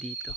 dito.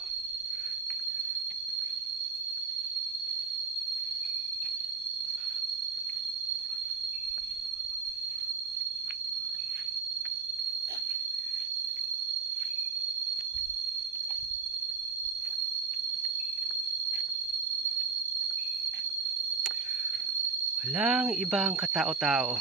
Walang ibang katao-tao.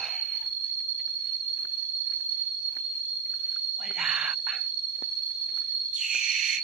Wala. Shhh.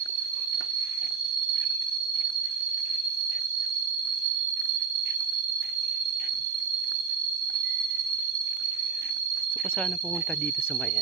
Gusto ko sana pumunta dito sa may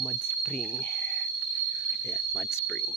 mud spring. Ayan, mud spring.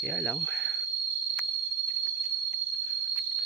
Kaya lang,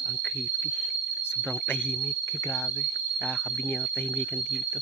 ang creepy. Sobrang tahimik. Grabe. Nakakabingi ang tahimikan dito.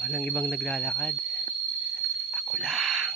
Walang ibang naglalakad. Ako lang.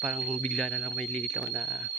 Parang bigla na lang may lilitaw na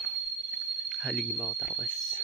halimaw. Tapos,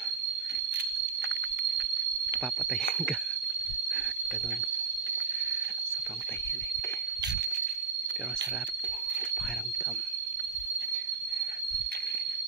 papatayin ka. Ganun. Sobrang tahimik. Pero sarap. Pakiramdam.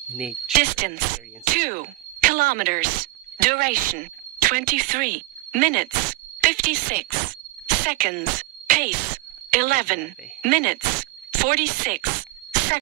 Nature. Distance 2 kilometers. Duration 23 minutes 56 seconds. Pace 11 minutes 46